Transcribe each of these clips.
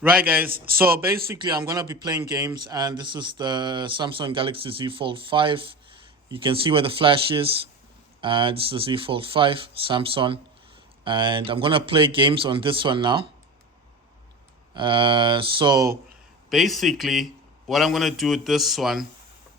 Right, guys. So basically, I'm gonna be playing games, and this is the Samsung Galaxy Z Fold 5. You can see where the flash is. This is the Z Fold 5 Samsung, and I'm gonna play games on this one now. So basically, what I'm gonna do with this one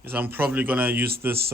is I'm probably gonna use this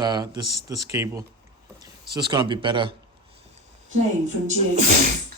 cable. It's just gonna be better. Playing from DualSense.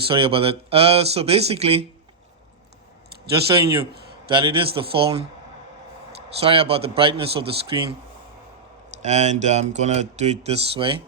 Sorry about that. So basically, just showing you that it is the phone. Sorry about the brightness of the screen, and I'm gonna do it this way.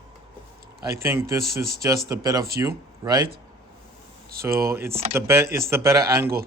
I think this is just a better view, right? So it's the better angle.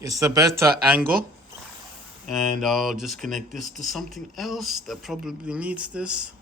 It's the better angle, and I'll just connect this to something else that probably needs this.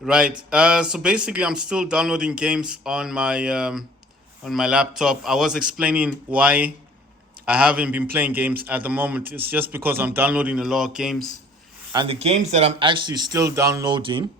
Right. So basically, I'm still downloading games on my laptop. I was explaining why I haven't been playing games at the moment. It's just because I'm downloading a lot of games, and the games that I'm actually still downloading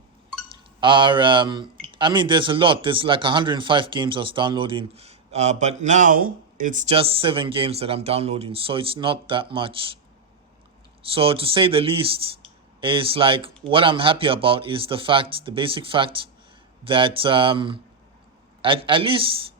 are I mean, there's a lot. There's like 105 games I was downloading, but now it's just 7 games that I'm downloading, so it's not that much. So to say the least, is like what I'm happy about is the basic fact that at least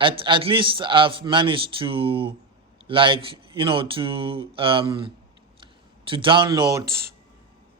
at least I've managed to, like, to download.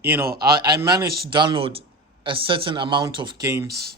I managed to download a certain amount of games.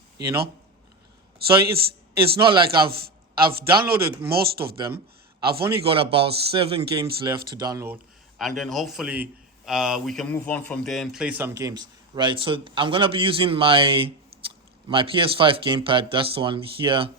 So it's not like I've downloaded most of them. I've only got about 7 games left to download, and then hopefully we can move on from there and play some games. Right. So I'm gonna be using my PS5 gamepad. That's the one here.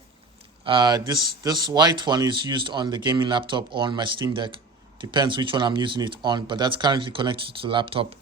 This white one is used on the gaming laptop or on my Steam Deck. Depends which one I'm using it on, but that's currently connected to the laptop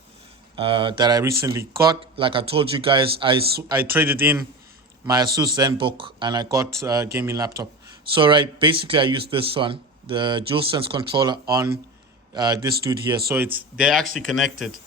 that I recently got. Like I told you guys, I traded in my Asus ZenBook and I got a gaming laptop. So right, basically I use this one, the DualSense controller on this dude here. So they're actually connected.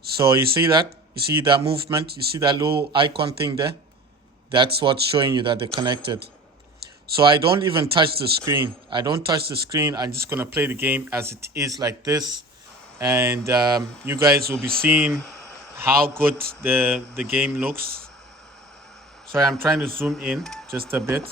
So you see that? You see that movement? You see that little icon thing there? That's what's showing you that they're connected. So I don't even touch the screen. I don't touch the screen. I'm just gonna play the game as it is, like this, and you guys will be seeing how good the game looks. Sorry, I'm trying to zoom in just a bit.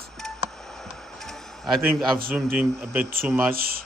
I think I've zoomed in a bit too much.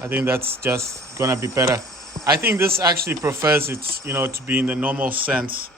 I think that's just gonna be better. I think this actually prefers it, to be in the normal sense,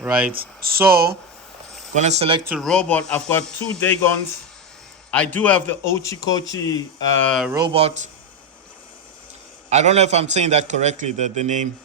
right? So, gonna select a robot. I've got 2 Dagons. I do have the Ochikochi robot. I don't know if I'm saying that correctly, the name.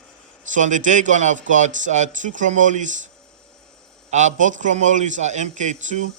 So on the Dagon, I've got 2 chromolis. Both chromolis are MK2.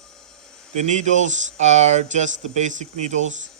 The needles are just the basic needles.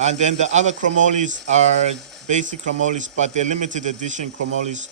And then the other chromolis are basic chromolis, but they're limited edition chromolis.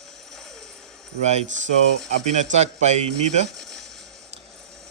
Right, so I've been attacked by neither.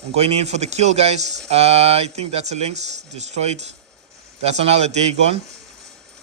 I'm going in for the kill, guys. I think that's a Lynx. Destroyed. That's another Dagon.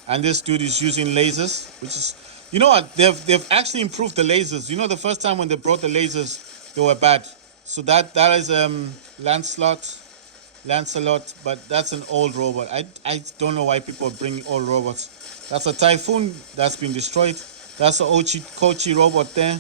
And this dude is using lasers, which is, you know what? They've actually improved the lasers. The first time when they brought the lasers, they were bad. So that is Lancelot, but that's an old robot. I don't know why people are bringing old robots. That's a Typhoon that's been destroyed. That's a Kochi robot there.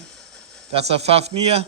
That's a Fafnir.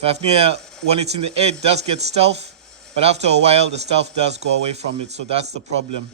Fafnir, when it's in the air, it does get stealth, but after a while, the stealth does go away from it. So that's the problem.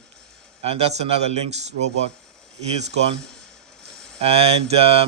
And that's another Lynx robot. He's gone. And I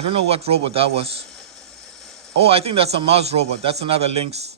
don't know what robot that was. Oh, I think that's a Mars robot. That's another Lynx.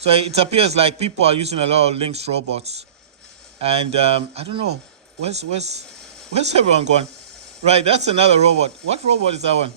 So it appears like people are using a lot of Lynx robots. And I don't know. Where's everyone gone? Right, that's another robot. What robot is that one?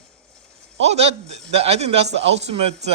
Oh, that I think that's the ultimate.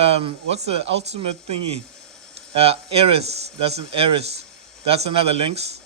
What's the ultimate thingy? Ares. That's an Ares. That's another Lynx.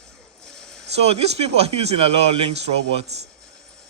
So these people are using a lot of Lynx robots.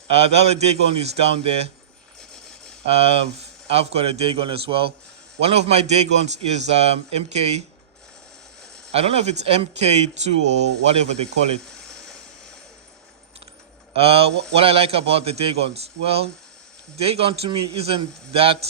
The other Dagon is down there. I've got a Dagon as well. One of my Dagons is MK. I don't know if it's MK2 or whatever they call it. What I like about the Dagons, well, Dagon to me isn't that.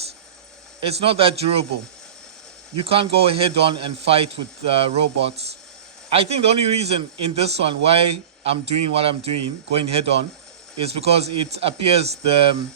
It's not that durable. you can't go head on and fight with robots. I think the only reason in this one why I'm doing what I'm doing, going head on, is because it appears the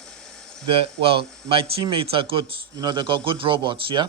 well, my teammates are good. You know, they got good robots, yeah.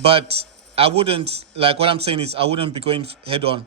But I wouldn't like what I'm saying is I wouldn't be going head on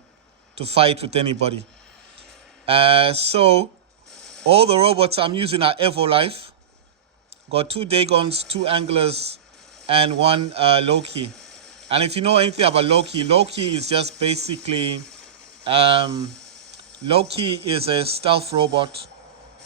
to fight with anybody. So all the robots I'm using are Evo Life. Got two Dagons, two Anglers, and one Loki. And if you know anything about Loki, Loki is just basically um, Loki is a stealth robot.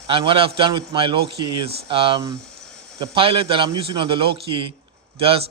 And what I've done with my Loki is the pilot that I'm using on the Loki does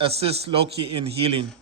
assist Loki in healing.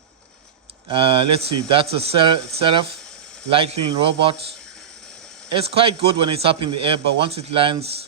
Let's see, that's a Seraph Lightning robot. It's quite good when it's up in the air, but once it lands,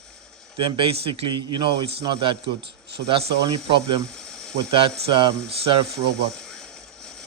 then basically, you know, it's not that good. So that's the only problem with that Seraph robot.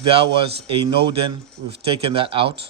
There was a Noden. We've taken that out.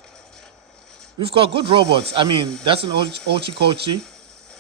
We've got good robots. I mean, that's an Ochikochi.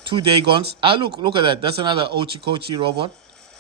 Two Dagons. Ah, look at that. That's another Ochikochi robot.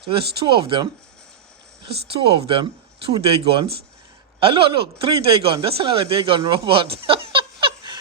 So there's two of them. There's two of them. Two Dagons. Ah, look, three Dagon. That's another Dagon robot.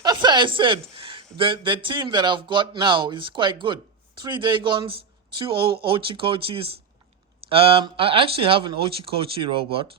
That's why I said the team that I've got now is quite good. Three Dagons, two Ochikochis. I actually have an Ochikochi robot.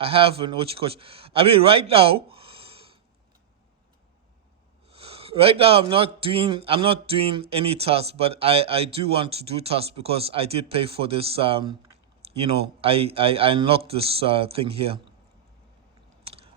I have an Ochikochi. I mean, right now I'm not doing any tasks, but I do want to do tasks because I did pay for this. I unlocked this thing here.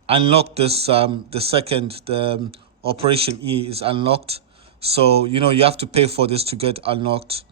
Unlocked this the second the Operation E is unlocked. So you have to pay for this to get unlocked.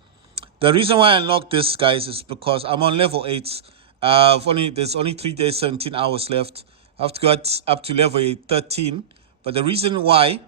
The reason why I unlocked this, guys, is because I'm on level 8. There's only 3 days, 17 hours left. I have to get up to level 13. But the reason why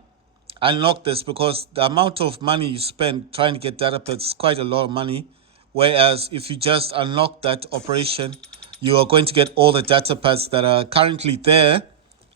I unlocked this because the amount of money you spend trying to get data pads is quite a lot of money. Whereas if you just unlock that operation, you are going to get all the data pads that are currently there,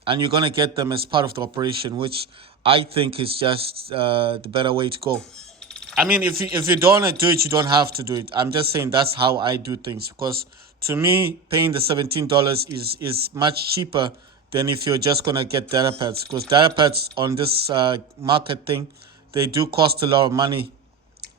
and you're going to get them as part of the operation, which I think is just the better way to go. I mean, if you don't want to do it, you don't have to do it. I'm just saying that's how I do things because to me, paying the $17 is much cheaper than if you're just gonna get data pads. Because data pads on this market thing, they do cost a lot of money.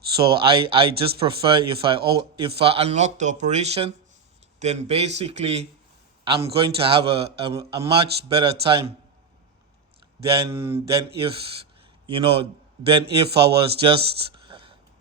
So I just prefer if I unlock the operation, then basically I'm going to have a much better time than if than if I was just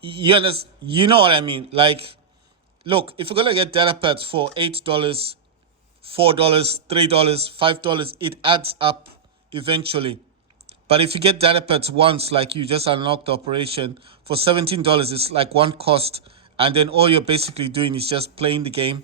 you know what I mean? Like, look, if you're gonna get data pads for $8, $4, $3, $5, it adds up eventually. But if you get data pads once, like you just unlock the operation for $17, it's like one cost, and then all you're basically doing is just playing the game.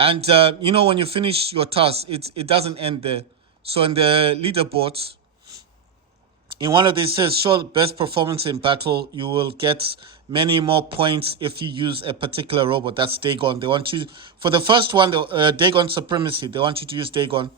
And when you finish your task, it doesn't end there. So in the leaderboards, in one of these says show best performance in battle, you will get many more points if you use a particular robot. That's Dagon. They want you for the first one, the Dagon supremacy. They want you to use Dagon.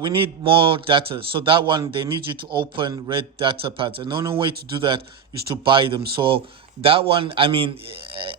We need more data. So that one, they need you to open red data pads. And the only way to do that is to buy them. So that one, I mean,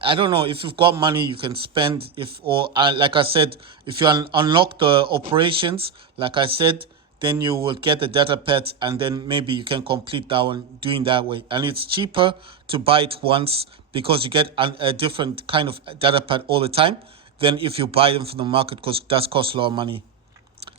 I don't know if you've got money you can spend. Like I said, if you unlock the operations, like I said, then you will get the data pads, and then maybe you can complete that one doing that way. And it's cheaper to buy it once because you get a different kind of data pad all the time than if you buy them from the market, because it does cost a lot of money.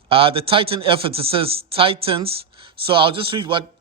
The Titan efforts, it says Titans. So I'll just read what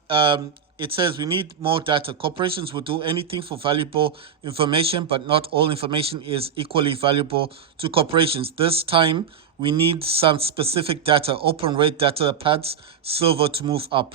it says. We need more data. Corporations will do anything for valuable information, but not all information is equally valuable to corporations. This time, we need some specific data. Open red data pads, silver to move up.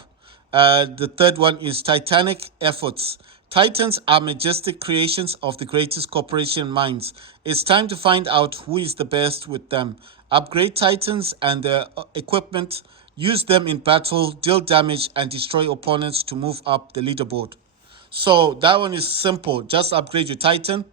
The third one is Titanic efforts. Titans are majestic creations of the greatest corporation minds. It's time to find out who is the best with them. Upgrade Titans and their equipment, use them in battle, deal damage, and destroy opponents to move up the leaderboard. So that one is simple. Just upgrade your Titan.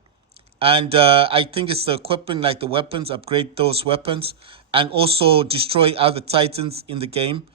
And I think it's the equipment, like the weapons, upgrade those weapons. And also destroy other Titans in the game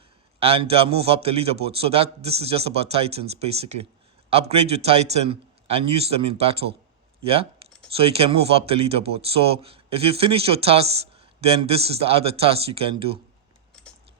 and move up the leaderboard. So this is just about Titans, basically. Upgrade your Titan and use them in battle. Yeah? so you can move up the leaderboard. So if you finish your task, then this is the other task you can do.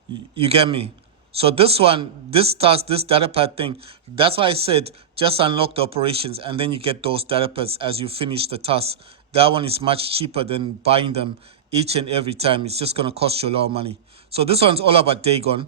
You get me? So this one, this task, this data pad thing, that's why I said just unlock the operations and then you get those data pads as you finish the task. That one is much cheaper than buying them each and every time. It's just going to cost you a lot of money. So this one's all about Dagon,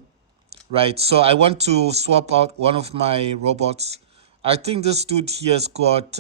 right? So I want to swap out one of my robots. I think this dude here has got,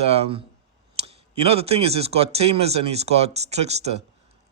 the thing is, he's got Tamers and he's got Trickster.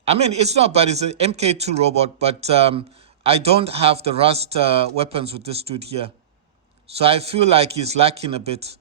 I mean, it's not bad. It's an MK2 robot, but I don't have the Rust weapons with this dude here. So I feel like he's lacking a bit,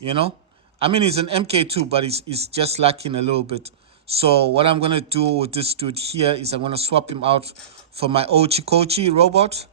you know? I mean, he's an MK2, but he's just lacking a little bit. So what I'm going to do with this dude here is I'm going to swap him out for my Ochikochi robot.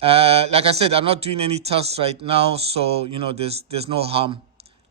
Like I said, I'm not doing any tasks right now, so, there's no harm.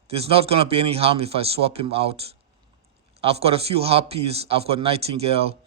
There's not going to be any harm if I swap him out. I've got a few Harpies. I've got Nightingale.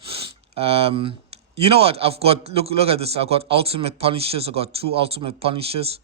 You know what? I've got, look at this. I've got Ultimate Punishers. I've got 2 Ultimate Punishers.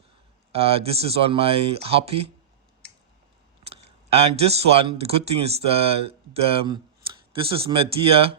This is on my Harpy. And this one, the good thing is this is Medea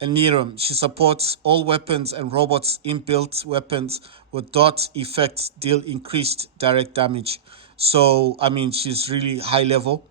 and Niram. She supports all weapons and robots inbuilt weapons with dot effects deal increased direct damage. So, I mean, she's really high level.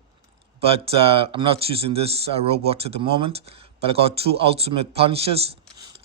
But I'm not choosing this robot at the moment. But I got 2 Ultimate Punishers.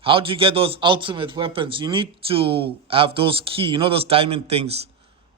How do you get those ultimate weapons? You need to have those key, those diamond things.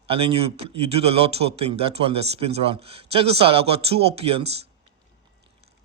And then you do the lotto thing, that one that spins around. Check this out. I've got 2 Opians.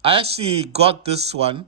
I actually got this one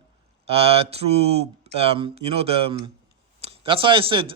through, that's why I said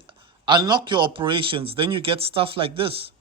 unlock your operations. Then you get stuff like this.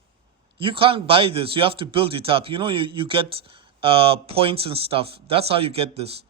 You can't buy this. You have to build it up. You get points and stuff. That's how you get this.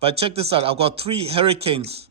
But check this out. I've got 3 Hurricanes.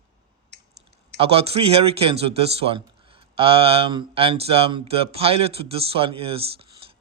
I got 3 Hurricanes with this one. And the pilot with this one is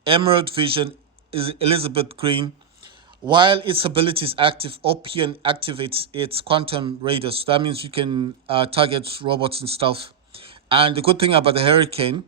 Emerald Vision, is Elizabeth Green. While its ability is active, Opian activates its quantum radar. So that means you can target robots and stuff. And the good thing about the Hurricane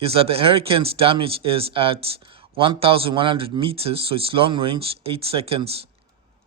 is that the Hurricane's damage is at 1,100 meters. So it's long range, 8 seconds.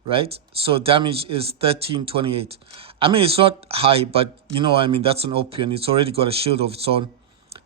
Right? So damage is 1328. I mean, it's not high, but that's an Opian. It's already got a shield of its own.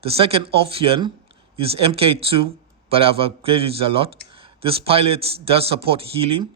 The second Opian is MK2, but I've upgraded it a lot. This pilot does support healing.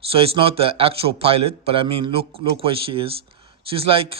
So it's not the actual pilot, but I mean, look where she is. She's like,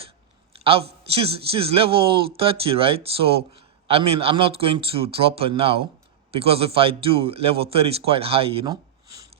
she's level 30, right? So, I mean, I'm not going to drop her now because if I do, level 30 is quite high,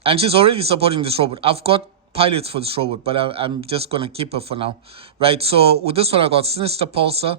And she's already supporting this robot. I've got pilots for this robot, but I'm just going to keep her for now. Right, so with this one, I got Sinister Pulsar,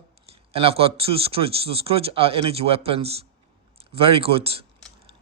and I've got 2 Scourge. So Scourge are energy weapons. Very good.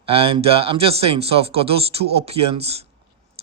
And I'm just saying, so I've got those 2 Opians.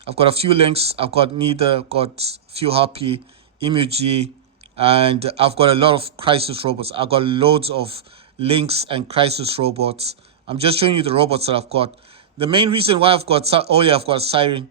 I've got a few links. I've got Neither, got a few Harpy, Imuji, and I've got a lot of Crisis robots. I've got loads of links and Crisis robots. I'm just showing you the robots that I've got. The main reason why I've got, I've got Siren,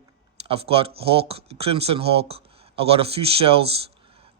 I've got Hawk, Crimson Hawk, I've got a few shells.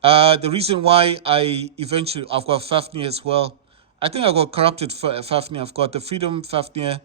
The reason why I've got Fafnir as well. I think I got Corrupted Fafnir, I've got the Freedom Fafnir,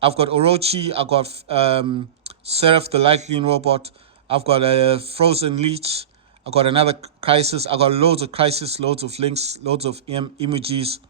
I've got Orochi, I've got Seraph the Lightning Robot, I've got a Frozen Leech, I've got another Crisis, I've got loads of Crisis, loads of links, loads of emojis.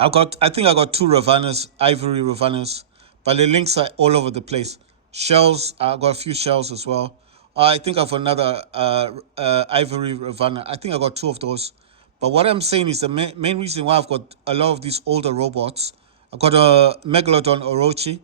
I think I got 2 Ravannas, Ivory Ravannas, but the links are all over the place. Shells, I got a few shells as well. I think I've another Ivory Ravanna. I think I got 2 of those. But what I'm saying is the main reason why I've got a lot of these older robots. I got a Megalodon Orochi.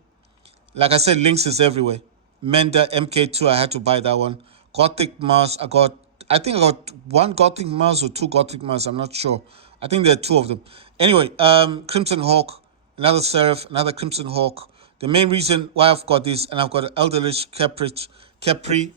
Like I said, links is everywhere. Menda MK2, I had to buy that one. Gothic Mars, I think I got 1 Gothic Mars or 2 Gothic Mars, I'm not sure. I think there are 2 of them. Anyway, Crimson Hawk, another Seraph, another Crimson Hawk. The main reason why I've got this, and I've got Eldritch Capri,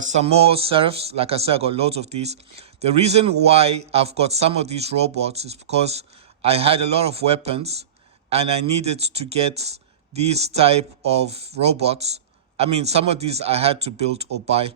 some more Seraphs. Like I said, I got loads of these. The reason why I've got some of these robots is because I had a lot of weapons and I needed to get these type of robots. I mean, some of these I had to build or buy.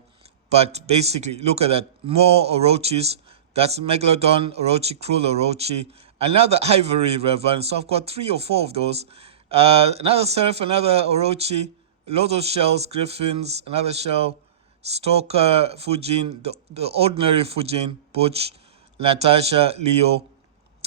But basically, look at that. More Orochis. That's Megalodon, Orochi, Cruel Orochi. Another Ivory Revan. So I've got 3 or 4 of those. Another Seraph, another Orochi. lots of shells, griffins, another shell, stalker, Fujin, the ordinary Fujin, Butch, Natasha, Leo,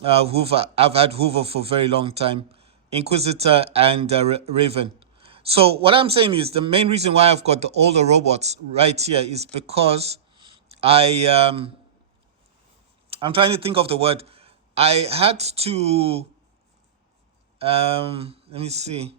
Hoover. I've had Hoover for a very long time, Inquisitor, and Raven. So what I'm saying is the main reason why I've got the older robots right here is because I I'm trying to think of the word. I had to let me see.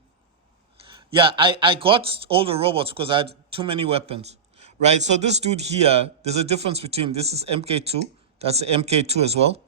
Yeah, I got older robots because I had too many weapons. Right? So this dude here, there's a difference between this is MK2, that's MK2 as well.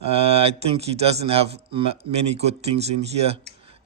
I think he doesn't have many good things in here.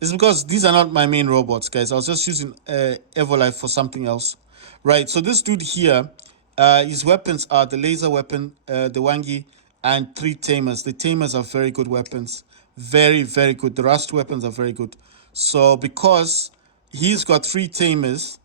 It's because these are not my main robots, guys. I was just using Everlife for something else. Right, so this dude here, his weapons are the laser weapon, the Wangi, and 3 Tamers. The Tamers are very good weapons. Very, very good. The Rust weapons are very good. So because he's got 3 Tamers,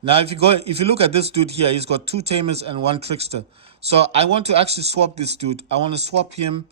now, if you look at this dude here, he's got 2 Tamers and 1 Trickster. So I want to actually swap this dude. I want to swap him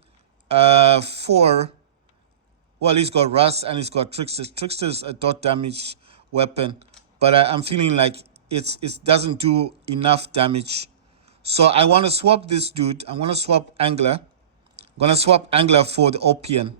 for, well, he's got Rust and he's got Trickster. Trickster is a dot damage weapon, but I'm feeling like it doesn't do enough damage. So I want to swap this dude. I'm going to swap Angler. I'm going to swap Angler for the Opian.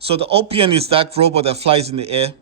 So the Opian is that robot that flies in the air.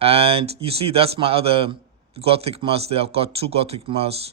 And you see, that's my other Gothic Mars there. I've got 2 Gothic Mars.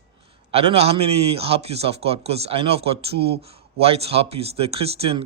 I don't know how many Harpies I've got because I know I've got 2 white Harpies. The Kirsten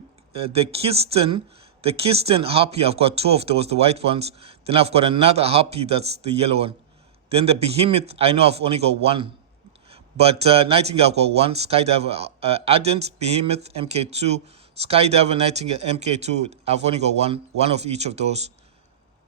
Harpy, I've got 2 of those, the white ones. Then I've got another Harpy that's the yellow one. Then the Behemoth, I know I've only got 1. But Nightingale, I've got 1. Skydiver, Ardent, Behemoth, MK2. Skydiver, Nightingale, MK2. I've only got 1 of each of those.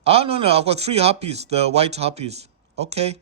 Oh, no, I've got 3 Harpies, the white Harpies. Okay.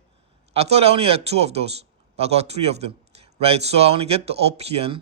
I thought I only had 2 of those, but I got 3 of them. Right, so I want to get the Opian.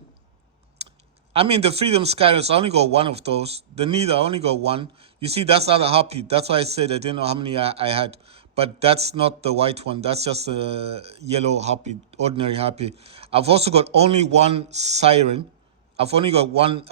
I mean, the Freedom Skyrers, I only got 1 of those. The Neither, I only got 1. You see, that's not a Harpy. That's why I said I didn't know how many I had. But that's not the white one. That's just a yellow Harpy, ordinary Harpy. I've also got only 1 Siren. I've only got 1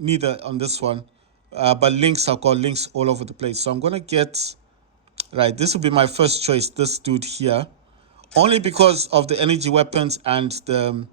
Neither on this one. But links, I've got links all over the place. So I'm going to get, right, this will be my first choice, this dude here. Only because of the energy weapons and the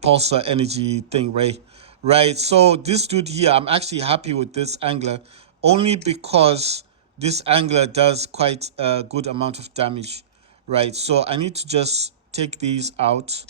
pulsar energy thing, Ray. Right, so this dude here, I'm actually happy with this Angler. Only because this Angler does quite a good amount of damage. Right, so I need to just take these out.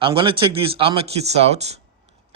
I'm going to take these armor kits out.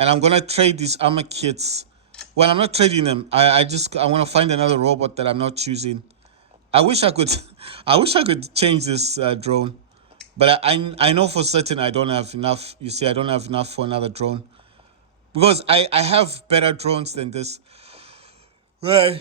And I'm going to trade these armor kits. Well, I'm not trading them. I want to find another robot that I'm not choosing. I wish I could I wish I could change this drone. But I know for certain I don't have enough. You see, I don't have enough for another drone. Because I have better drones than this. Right.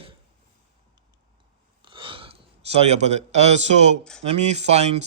Sorry about it. So let me find.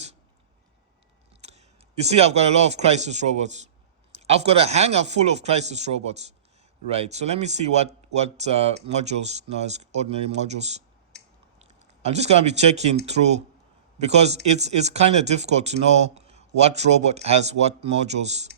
You see, I've got a lot of crisis robots. I've got a hangar full of crisis robots. Right. So let me see what modules. No, it's ordinary modules. I'm just gonna be checking through because it's kind of difficult to know what robot has what modules.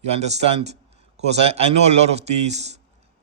You understand? Because I know a lot of these.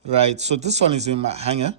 Right. So this one is in my hangar.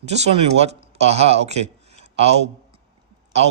I'm just wondering what. Aha. Okay. I'll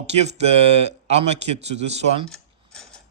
give the armor kit to this one.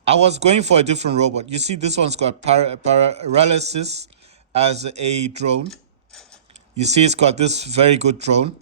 I was going for a different robot. You see, this one's got paralysis as a drone. You see, it's got this very good drone.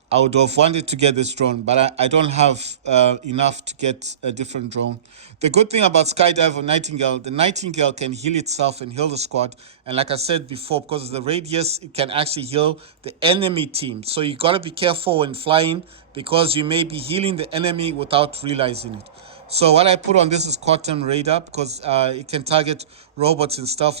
I would have wanted to get this drone, but I don't have enough to get a different drone. The good thing about Skydive or Nightingale, the Nightingale can heal itself and heal the squad. And like I said before, because of the radius, it can actually heal the enemy team. So you got to be careful when flying because you may be healing the enemy without realizing it. So what I put on this is Quantum Radar because it can target robots and stuff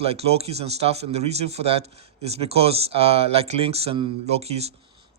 like Lokis and stuff. And the reason for that is because like Lynx and Lokis,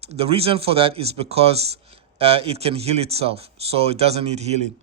the reason for that is because it can heal itself, so it doesn't need healing.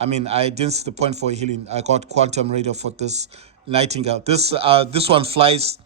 I mean, I didn't see the point for healing. I got Quantum Radar for this Nightingale. This one flies,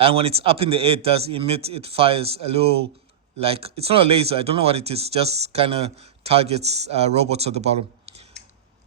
and when it's up in the air, it does emit. It fires a little, like it's not a laser. I don't know what it is. Just kind of targets robots at the bottom.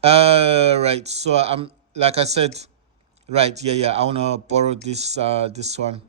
Right. So I'm like I said, right. Yeah. I wanna borrow this one.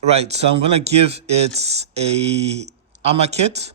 Right, so I'm gonna give it a armor kit.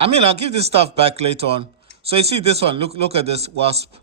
I mean, I'll give this stuff back later on. So you see this one. Look at this wasp.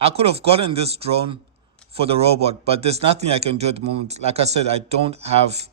I could have gotten this drone for the robot, but there's nothing I can do at the moment. Like I said, I don't have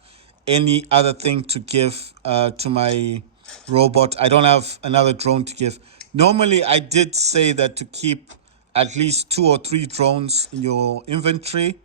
any other thing to give to my robot. I don't have another drone to give. Normally, I did say that to keep at least 2 or 3 drones in your inventory,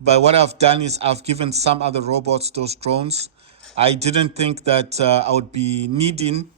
but what I've done is I've given some other robots those drones. I didn't think that I would be needing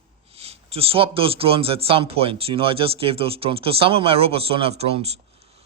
to swap those drones at some point. I just gave those drones because some of my robots don't have drones.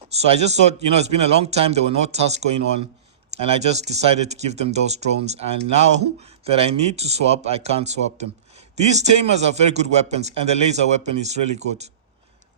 So I just thought, it's been a long time. There were no tasks going on. And I just decided to give them those drones. And now that I need to swap, I can't swap them. These tamers are very good weapons. And the laser weapon is really good.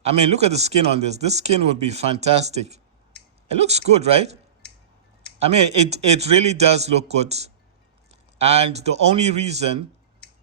I mean, look at the skin on this. This skin would be fantastic. It looks good, right? I mean, it really does look good. And the only reason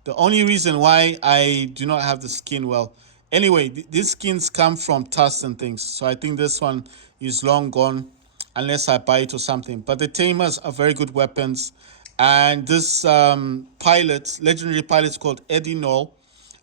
why I do not have the skin, well, anyway, these skins come from tusks and things. So I think this one is long gone unless I buy it or something. But the tamers are very good weapons. And this legendary pilot called Eddie Knoll,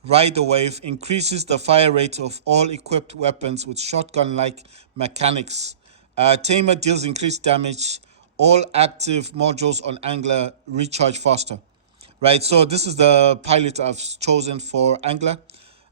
Ride the Wave, increases the fire rate of all equipped weapons with shotgun-like mechanics. Tamer deals increased damage. All active modules on Angler recharge faster. Right, so this is the pilot I've chosen for Angler.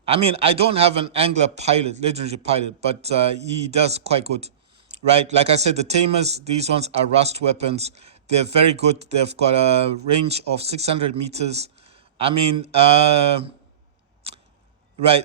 I mean, I don't have an Angler pilot, legendary pilot, but he does quite good. Right, like I said, the Tamers, these ones are rust weapons. They're very good. They've got a range of 600 meters. I mean, right,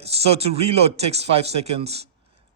so to reload takes 5 seconds.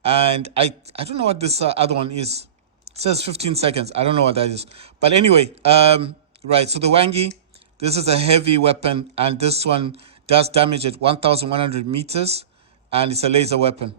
And I don't know what this other one is. It says 15 seconds. I don't know what that is. But anyway, right, so the Wangi, this is a heavy weapon, and this one does damage at 1,100 meters, and it's a laser weapon.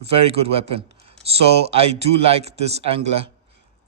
Very good weapon. So I do like this Angler.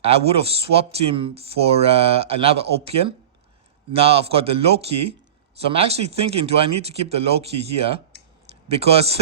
I would have swapped him for another Opian. Now I've got the Loki. So I'm actually thinking, do I need to keep the Loki here? Because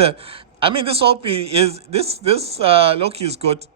I mean, this Loki is good.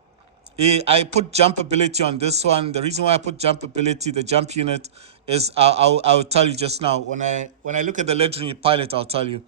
I put jump ability on this one. The reason why I put jump ability, the jump unit, is I'll tell you just now. When I look at the legendary pilot, I'll tell you.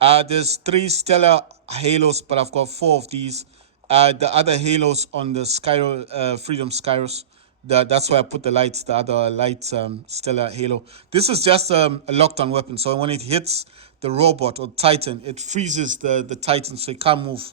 There's 3 stellar halos, but I've got 4 of these. The other halos on the Skyro, Freedom Skyros. That's why I put the other light stellar halo. This is just a lockdown weapon. So when it hits the robot or Titan, it freezes the Titan so it can't move.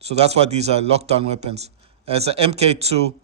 So that's why these are lockdown weapons. It's a MK2.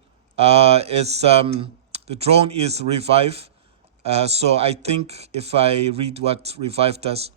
It's the drone is revive. So I think if I read what revive does,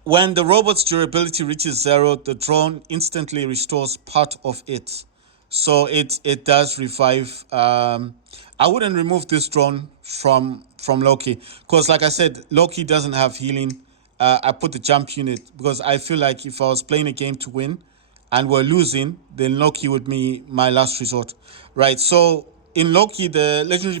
when the robot's durability reaches 0, the drone instantly restores part of it. So it does revive. I wouldn't remove this drone from Loki because, like I said, Loki doesn't have healing. I put the jump unit because I feel like if I was playing a game to win and we're losing, then Loki would be my last resort. Right. So in Loki, the legendary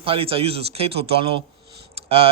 pilot I use is Kate O'Donnell.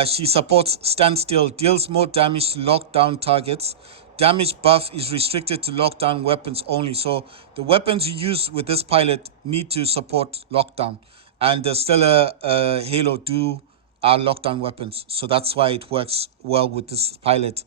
She supports standstill, deals more damage to lockdown targets. Damage buff is restricted to lockdown weapons only. So the weapons you use with this pilot need to support lockdown. And the Stellar Halo do are lockdown weapons. So that's why it works well with this pilot.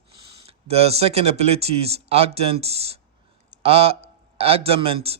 The second ability is Adamant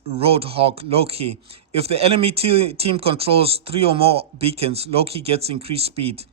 Roadhog Loki. If the enemy team controls 3 or more beacons, Loki gets increased speed.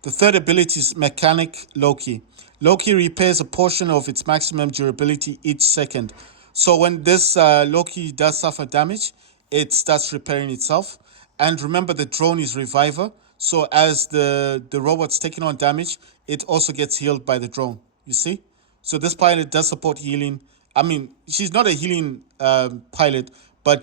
The third ability is Mechanic Loki. Loki repairs a portion of its maximum durability each second. So when this Loki does suffer damage, it starts repairing itself. And remember, the drone is Reviver. So as the robot's taking on damage, it also gets healed by the drone. You see? So this pilot does support healing. I mean, she's not a healing pilot, but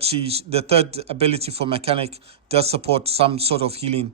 the third ability for Mechanic does support some sort of healing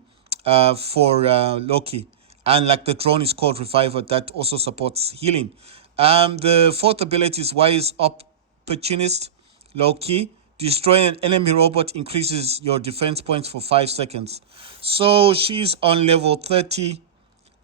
for Loki. And like the drone is called Reviver, that also supports healing. The fourth ability is Wise Opportunist Loki. Destroy an enemy robot increases your defense points for 5 seconds. So she's on level 30,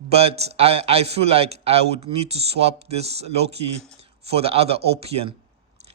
but I feel like I would need to swap this Loki for the other Opian.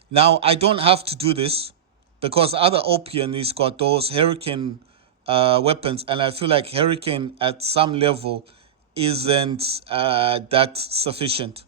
Now, I don't have to do this because the other Opian has got those Hurricane weapons, and I feel like Hurricane at some level isn't that sufficient.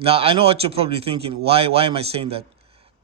Now I know what you're probably thinking. Why am I saying that?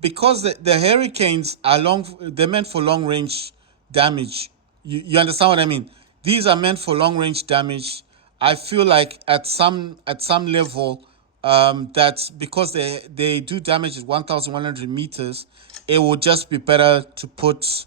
Because the hurricanes are long. They're meant for long range damage. You understand what I mean? These are meant for long range damage. I feel like at some level, that because they do damage at 1,100 meters, it would just be better to put.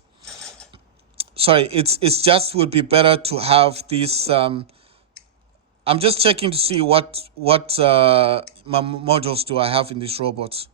Sorry, it's just would be better to have these. I'm just checking to see what modules do I have in these robots.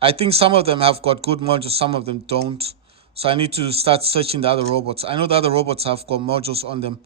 I think some of them have got good modules, some of them don't. So I need to start searching the other robots. I know the other robots have got modules on them,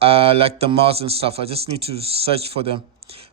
like the Mars and stuff. I just need to search for them.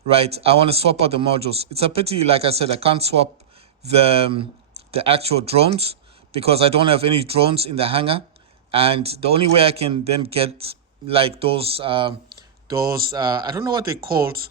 Right. I want to swap out the modules. It's a pity, like I said, I can't swap the actual drones because I don't have any drones in the hangar, and the only way I can then get like those I don't know what they called.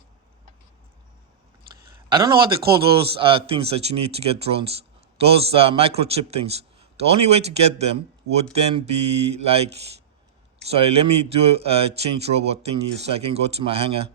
I don't know what they call those things that you need to get drones. Those microchip things. The only way to get them would then be like, sorry, let me do a change robot thingy so I can go to my hangar.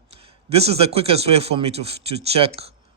This is the quickest way for me to check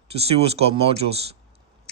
to see who's got modules.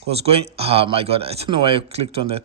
Cause going, oh my god, I don't know why I clicked on that.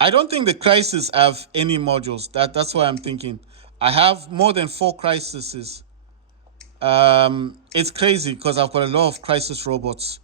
I don't think the Crisis have any modules. That's why I'm thinking. I have more than 4 Crises. It's crazy because I've got a lot of Crisis robots.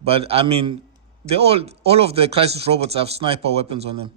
But I mean, they all of the Crisis robots have sniper weapons on them.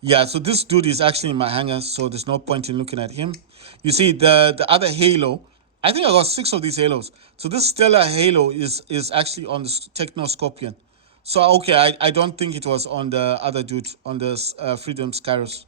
Yeah, so this dude is actually in my hangar, so there's no point in looking at him. You see, the other Halo, I think I got 6 of these Halos. So this Stellar Halo is actually on the Techno Scorpion. So okay, I don't think it was on the other dude on the Freedom Skyros.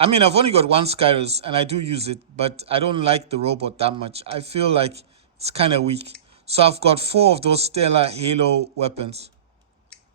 I mean, I've only got one Skyros and I do use it, but I don't like the robot that much. I feel like it's kind of weak. So I've got 4 of those Stellar Halo weapons,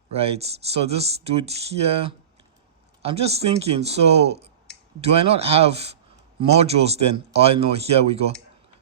right? So this dude here, I'm just thinking, so do I not have modules then? Oh, I know, here we go.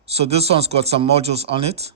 So this one's got some modules on it.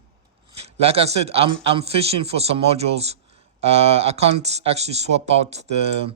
Like I said, I'm fishing for some modules. I can't actually swap out the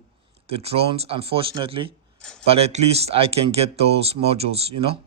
drones, unfortunately, but at least I can get those modules, you know?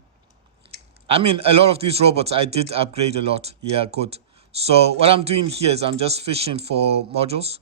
I mean, a lot of these robots, I did upgrade a lot. Yeah, good. So what I'm doing here is I'm just fishing for modules,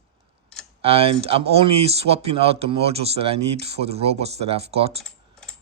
and I'm only swapping out the modules that I need for the robots that I've got.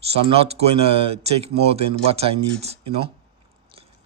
So I'm not going to take more than what I need, you know?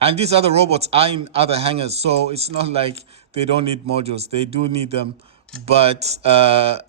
And these other robots are in other hangars, so it's not like they don't need modules. They do need them, but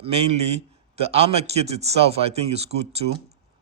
mainly the armor kit itself, I think, is good too.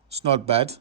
It's not bad,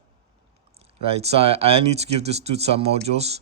right? So I need to give this dude some modules.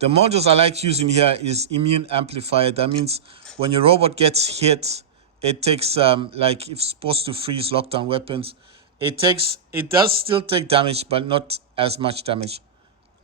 The modules I like using here is immune amplifier. That means when your robot gets hit, it takes like it's supposed to freeze lockdown weapons. It does still take damage, but not as much damage.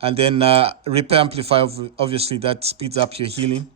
And then repair amplifier, obviously that speeds up your healing.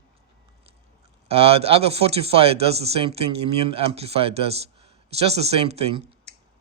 The other fortifier does the same thing. Immune amplifier does. It's just the same thing.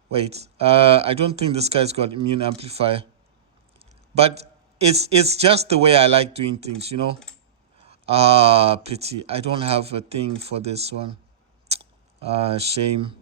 Wait, I don't think this guy's got immune amplifier, but it's just the way I like doing things, you know. Pity I don't have a thing for this one. Shame.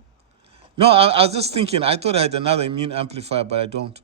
No, I was just thinking. I thought I had another immune amplifier, but I don't.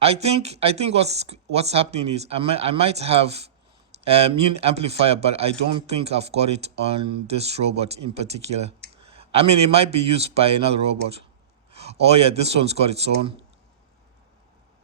I think what's happening is I might have immune amplifier, but I don't think I've got it on this robot in particular. I mean, it might be used by another robot. Oh yeah, this one's got its own.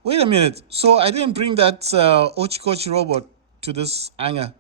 Wait a minute. So I didn't bring that Ochikochi robot to this hangar.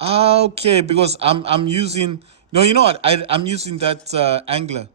Okay, because I'm using no, you know what? I'm using that angler,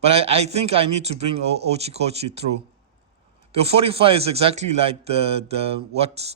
but I think I need to bring Ochikochi through. The 45 is exactly like the what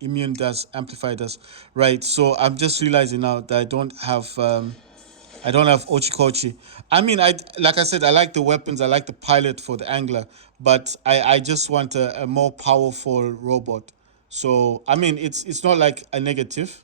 immune does, amplify does, right? So I'm just realizing now that I don't have Ochikochi. I mean, I like I said, I like the weapons, I like the pilot for the angler, but I just want a more powerful robot. So I mean, it's not like a negative.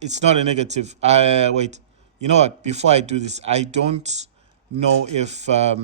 It's not a negative. I wait. You know what? Before I do this, I don't know if let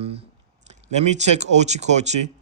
me check Ochikochi.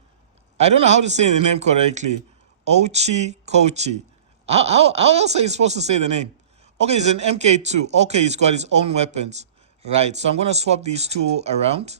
I don't know how to say the name correctly. Ochi Kochi. How else are you supposed to say the name? Okay, it's an MK2. Okay, he's got his own weapons. Right, so I'm going to swap these two around.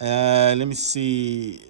Let me see.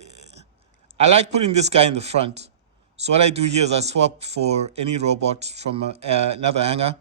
I like putting this guy in the front. So what I do here is I swap for any robot from another hangar.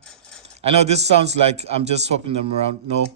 I know this sounds like I'm just swapping them around. No,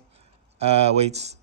wait.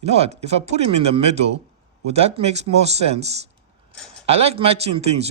You know what? If I put him in the middle, would that make more sense? I like matching things,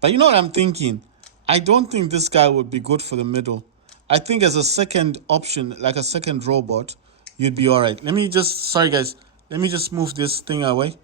But you know what I'm thinking? I don't think this guy would be good for the middle. I think as a second option, like a second robot, you'd be all right. Sorry guys, let me just move this thing away.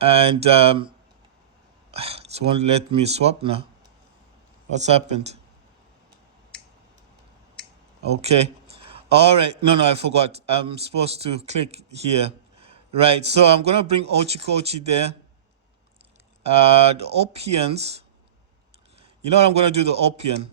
And it won't let me swap now. What's happened? Okay. All right. No, I forgot. I'm supposed to click here. Right. So I'm going to bring Ochikochi there. The Opians. You know what I'm going to do? The Opian.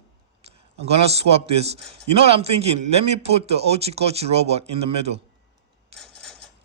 I'm going to swap this. You know what I'm thinking? Let me put the Ochikochi robot in the middle.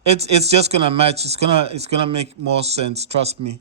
It's just going to match. It's gonna make more sense. Trust me.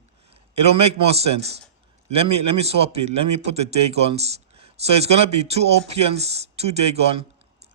It'll make more sense. Let me swap it. Let me put the Dagons. So it's gonna be two Opians, two Dagon,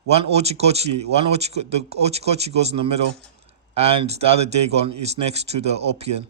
one Ochikochi. The Ochikochi goes in the middle, and the other Dagon is next to the Opian.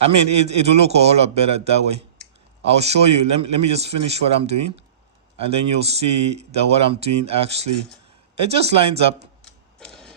I mean, it will look a whole lot better that way. I'll show you. Let me just finish what I'm doing, and then you'll see that what I'm doing actually, it just lines up.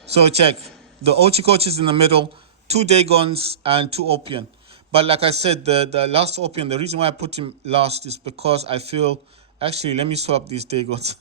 So check. The Ochikochi is in the middle, two Dagons and two Opian. But like I said, the last Opian, the reason why I put him last is because I feel... Actually, let me swap these Dagons.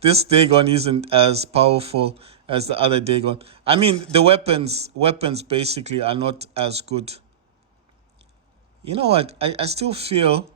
This Dagon isn't as powerful as the other Dagon. I mean, the weapons basically are not as good. You know what? I still feel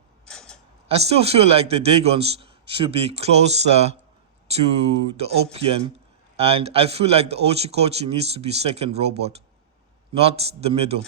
like the Dagons should be closer to the Opian, and I feel like the Ochikochi needs to be second robot, not the middle.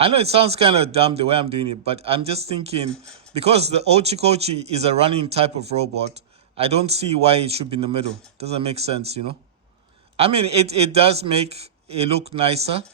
I know it sounds kind of dumb the way I'm doing it, but I'm just thinking because the Ochikochi is a running type of robot, I don't see why it should be in the middle. Doesn't make sense. I mean, it does make it look nicer,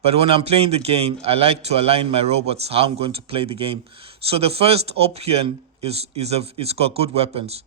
but when I'm playing the game, I like to align my robots how I'm going to play the game. So the first Opian it's got good weapons.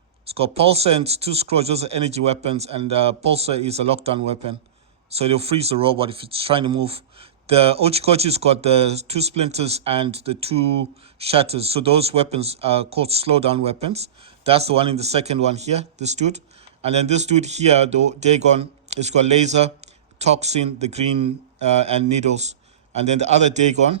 It's got Pulsar, two Scrolls, those are energy weapons, and Pulsar is a lockdown weapon. So it'll freeze the robot if it's trying to move. The Ochikochi's got the two Splinters and the two Shatters. So those weapons are called slowdown weapons. That's the one in the second one here, this dude. And then this dude here, the Dagon, it's got Laser, Toxin, the green, and Needles. And then the other Dagon,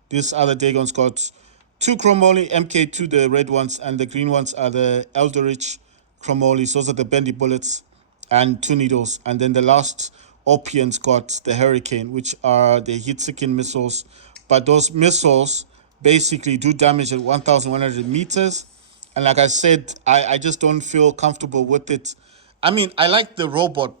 this other Dagon's got two Chromoly, MK2, the red ones, and the green ones are the Eldritch Chromoly. Those are the bendy bullets, and two Needles. And then the last Opian's got the Hurricane, which are the heat-seeking missiles. But those missiles basically do damage at 1,100 meters. And like I said, I just don't feel comfortable with it. I mean, I like the robot,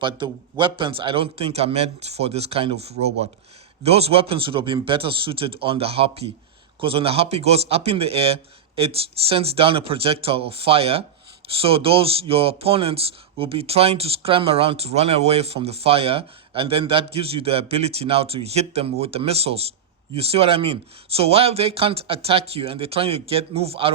but the weapons I don't think are meant for this kind of robot. Those weapons would have been better suited on the Harpy, because when the Harpy goes up in the air, it sends down a projectile of fire. So your opponents will be trying to scram around to run away from the fire, and then that gives you the ability now to hit them with the missiles. You see what I mean? So while they can't attack you and they're trying to move out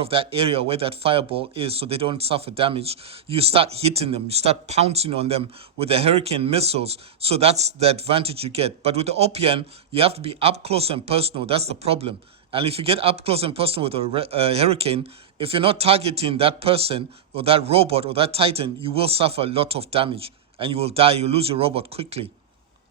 of that area where that fireball is so they don't suffer damage, you start hitting them. You start pouncing on them with the Hurricane missiles. So that's the advantage you get. But with the Opian, you have to be up close and personal. That's the problem. And if you get up close and personal with a Hurricane, if you're not targeting that person or that robot or that Titan, you will suffer a lot of damage and you will die. You lose your robot quickly.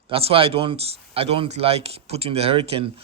That's why I don't like putting the Hurricane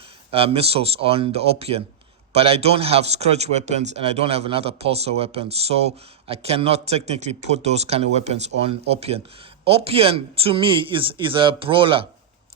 missiles on the Opian. But I don't have Scourge weapons and I don't have another Pulsar weapon. So I cannot technically put those kind of weapons on Opian. Opian, to me, is a brawler.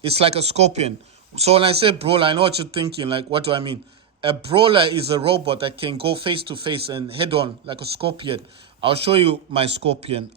It's like a Scorpion. So when I say brawler, I know what you're thinking. Like, what do I mean? A brawler is a robot that can go face to face and head on like a Scorpion. I'll show you my Scorpion.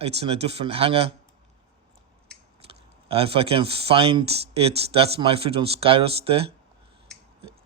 It's in a different hangar. If I can find it, that's my Freedom Skyros there.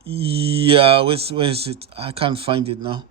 Yeah, where is it? I can't find it now.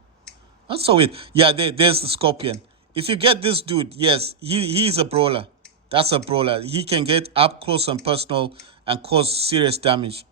That's so weird. Yeah, there's the Scorpion. If you get this dude, yes, he's a brawler. That's a brawler. He can get up close and personal and cause serious damage.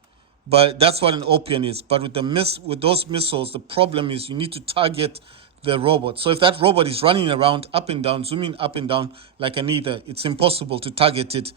But that's what an Opian is. But with those missiles, the problem is you need to target the robot. So if that robot is running around up and down, zooming up and down like an ether, it's impossible to target it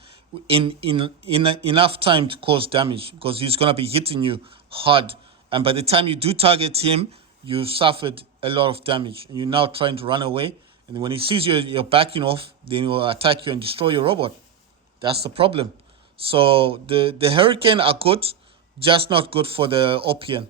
in enough time to cause damage, because he's going to be hitting you hard. And by the time you do target him, you've suffered a lot of damage. And you're now trying to run away. And when he sees you're backing off, then he will attack you and destroy your robot. That's the problem. So the Hurricane are good, just not good for the Opian.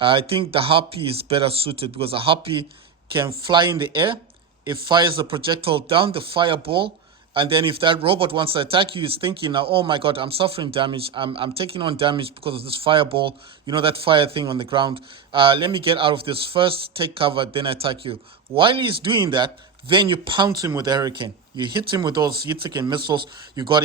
I think the Harpy is better suited because the Harpy can fly in the air. It fires the projectile down, the fireball, and then if that robot wants to attack you, is thinking now, oh my god, I'm suffering damage. I'm taking on damage because of this fireball. You know that fire thing on the ground. Let me get out of this first, take cover, then attack you. While he's doing that, then you pounce him with the Hurricane. You hit him with those hit-taking missiles. You got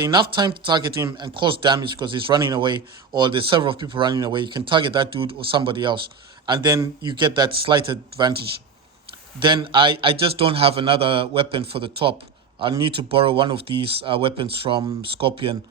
enough time to target him and cause damage because he's running away, or there's several people running away. You can target that dude or somebody else, and then you get that slight advantage. Then I just don't have another weapon for the top. I need to borrow one of these weapons from Scorpion.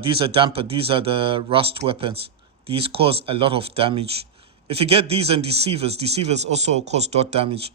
These are damper. These are the rust weapons. These cause a lot of damage. If you get these and deceivers also cause dot damage.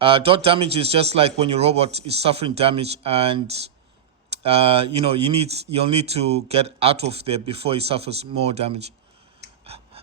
Dot damage is just like when your robot is suffering damage and you'll need to get out of there before he suffers more damage.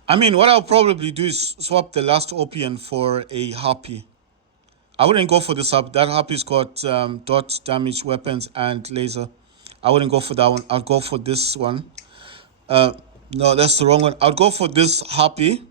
I mean, what I'll probably do is swap the last Opian for a Harpy. I wouldn't go for this Harpy. That Harpy's got dot damage weapons and laser. I wouldn't go for that one. I'll go for this one. No, that's the wrong one. I'll go for this Harpy.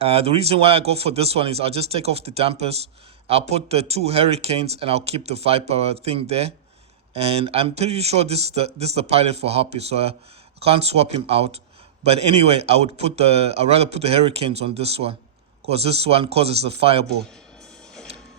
The reason why I go for this one is I'll just take off the dampers. I'll put the 2 Hurricanes and I'll keep the Viper thing there. And I'm pretty sure this is the pilot for Harpy, so I can't swap him out. But anyway, I'd rather put the Hurricanes on this one, because this one causes the fireball.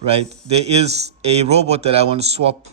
Right, there is a robot that I want to swap.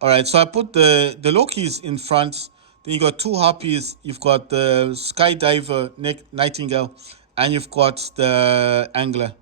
All right, so I put the Lokis in front. Then you got 2 Harpies. You've got the Skydiver Nightingale, and you've got the Angler.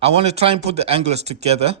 I want to try and put the Anglers together,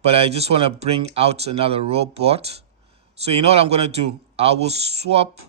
but I just want to bring out another robot. So you know what I'm going to do? I will swap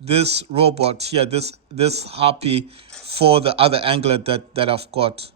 this robot here, this Harpy, for the other Angler that I've got.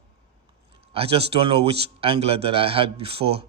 I just don't know which Angler that I had before.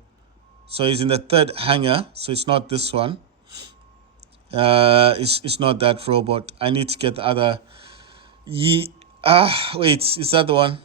So he's in the 3rd hangar, so it's not this one. It's not that robot. I need to get the other. Wait, is that the one?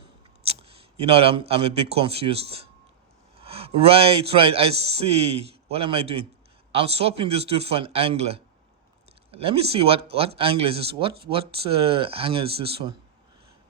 You know what? I'm a bit confused. Right. I see. What am I doing? I'm swapping this dude for an Angler. Let me see what Angler is this. What hangar is this one?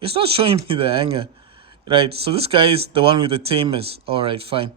It's not showing me the hangar. Right, so this guy is the one with the tamers. Alright, fine.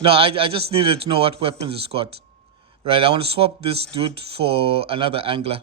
No, I just needed to know what weapons he's got. Right, I want to swap this dude for another Angler.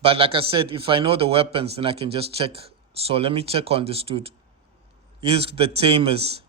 But like I said, if I know the weapons, then I can just check. So let me check on this dude. Here's the tamers.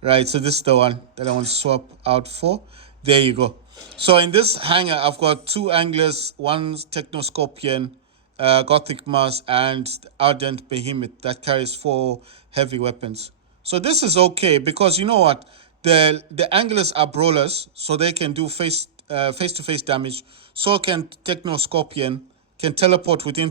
Right, so this is the one that I want to swap out for. There you go. So in this hangar, I've got 2 Anglers, 1 Technoscorpion, Gothic Mars, and Ardent Behemoth that carries 4 heavy weapons. So this is okay because you know what? The Anglers are brawlers, so they can do face-to-face damage. So can Technoscorpion, can teleport within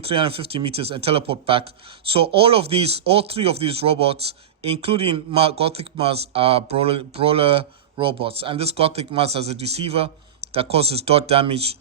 350 meters and teleport back. So all 3 of these robots, including Gothic Mars, are brawler robots. And this Gothic Mars has a deceiver that causes dot damage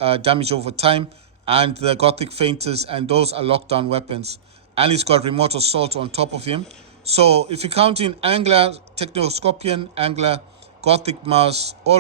over time, and the Gothic Fainters, and those are lockdown weapons. And he's got remote assault on top of him. So if you count in Angler, Technoscorpion, Angler, Gothic Mars, all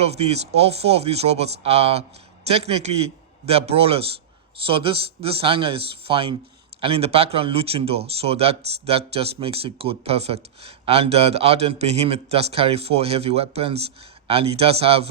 4 of these robots are technically they're brawlers. So this hangar is fine. And in the background, Luchindor. So that just makes it good, perfect. And the Ardent Behemoth does carry 4 heavy weapons, and he does have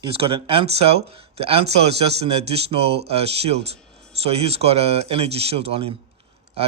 he's got an ant cell. The ant cell is just an additional shield. So he's got an energy shield on him.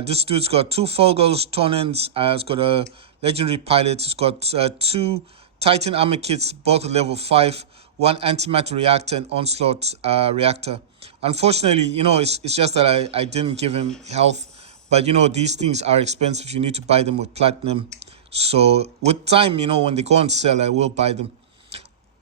This dude's got 2 Fogels, Tonans. He's got a legendary pilot. He's got 2 Titan armor kits, both at level 5. 1 antimatter reactor and onslaught reactor. Unfortunately, it's just that I didn't give him health. But, these things are expensive. You need to buy them with platinum. So with time, when they go on sale, I will buy them.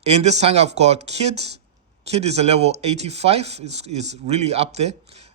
In this hangar, I've got Kid. Kid is a level 85. Is really up there.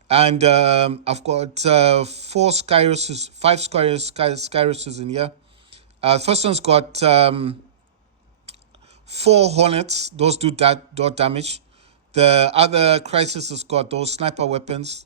And I've got 4 Skyruses, 5 Skyruses in here. First one's got 4 Hornets. Those do dot damage. The other Crisis has got those sniper weapons.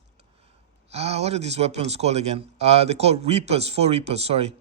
what are these weapons called again? They're called Reapers, 4 Reapers, sorry.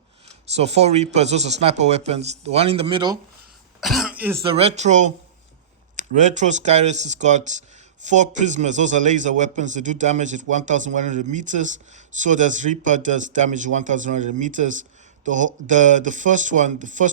So 4 Reapers, those are sniper weapons. The one in the middle is the Retro Skyrus has got 4 Prismas. Those are laser weapons. They do damage at 1,100 meters. So does Reaper does damage 1,100 meters. The first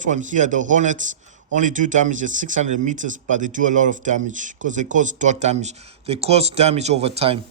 one here, the Hornets only do damage at 600 meters, but they do a lot of damage because they cause dot damage. They cause damage over time.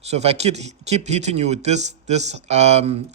So if I keep hitting you with this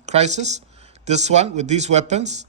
crisis, this one with these weapons,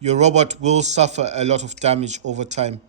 your robot will suffer a lot of damage over time.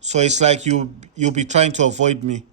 So it's like you'll be trying to avoid me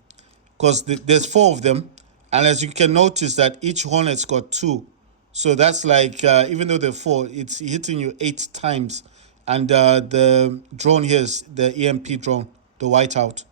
because there's 4 of them, and as you can notice that each Hornet's got 2. So that's like even though they're 4, it's hitting you 8 times. And the drone here is the EMP drone, the whiteout.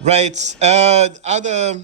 Right. Other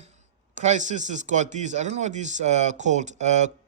crisis has got these. I don't know what these are called.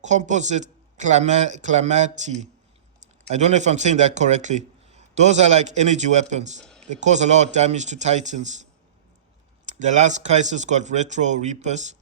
Composite calamity. I don't know if I'm saying that correctly. Those are like energy weapons. They cause a lot of damage to Titans. The last crisis got Retro Reapers.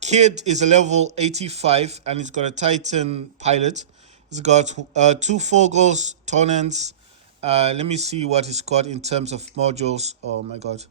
Kid is a level 85 and he's got a Titan pilot. He's got 2 Fogels, Tonans. Let me see what he's got in terms of modules. Oh my god.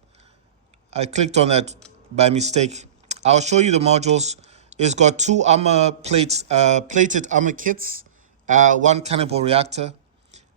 I clicked on that by mistake. I'll show you the modules. It's got 2 armor plates, plated armor kits, 1 cannibal reactor.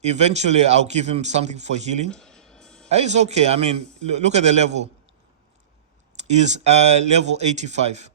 Eventually, I'll give him something for healing. It's okay. I mean, look at the level. Is level 85.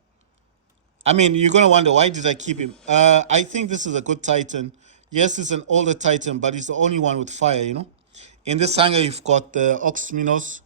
I mean, you're going to wonder, why did I keep him? I think this is a good Titan. Yes, it's an older Titan, but he's the only one with fire, you know? In this hangar, you've got the Oxminos.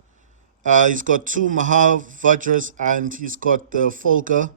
He's got 2 Mahavajras, and he's got the Folga.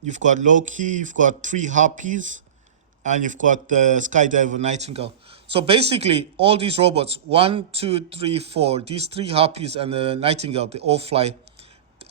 You've got Loki, you've got 3 Harpies, and you've got the Skydiver Nightingale. So basically, all these robots, 1, 2, 3, 4, these 3 Harpies and the Nightingale, they all fly.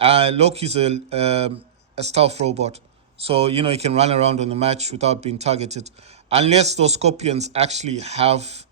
Loki's a stealth robot. So, you know, you can run around on the match without being targeted. Unless those Scorpions actually have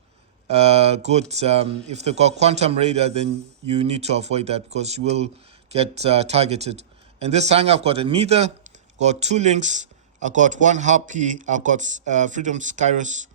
good... if they've got Quantum Radar, then you need to avoid that because you will get targeted. In this hangar, I've got a Neither, got 2 Lynx, I've got 1 Harpy, I've got Freedom Skyrus.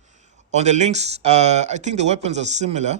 On the Lynx, I think the weapons are similar.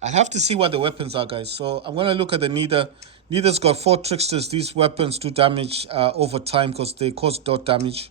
I have to see what the weapons are, guys. So I'm going to look at the Neither. Neither's got 4 Tricksters. These weapons do damage over time because they cause dot damage.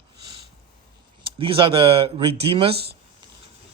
These are the Redeemers.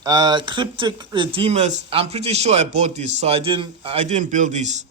Cryptic Redeemers. I'm pretty sure I bought these, so I didn't build these.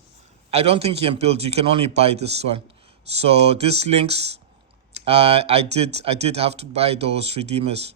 I don't think you can build. You can only buy this one. So this Lynx, I did have to buy those Redeemers.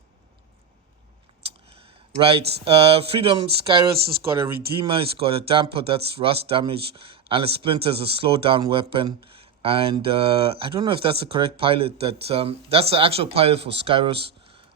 Right, Freedom Skyrus has got a Redeemer, it's got a Damper, that's rust damage, and a Splinter is a slow down weapon. And I don't know if that's the correct pilot. That's the actual pilot for Skyrus.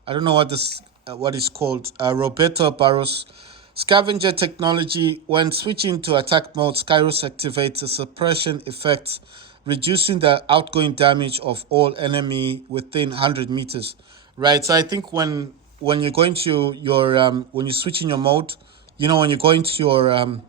I don't know what it's called. Roberto Barros. Scavenger technology. When switching to attack mode, Skyrus activates a suppression effect, reducing the outgoing damage of all enemy within 100 meters. Right, so I think when you're going to your when you switch in your mode, you know, when you're going to your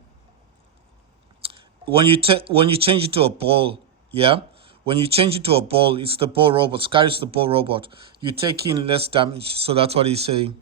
when you change it to a ball, yeah, when you change it to a ball, it's the ball robot. Skyrus the ball robot. You take in less damage, so that's what he's saying.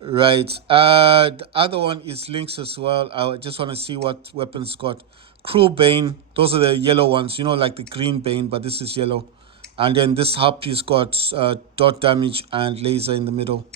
Right. The other one is Lynx as well. I just want to see what weapons got. Crew Bane. Those are the yellow ones. You know, like the green Bane, but this is yellow. And then this Harpy's got dot damage and laser in the middle.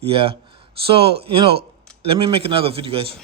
Yeah. So, you know, let me make another video, guys.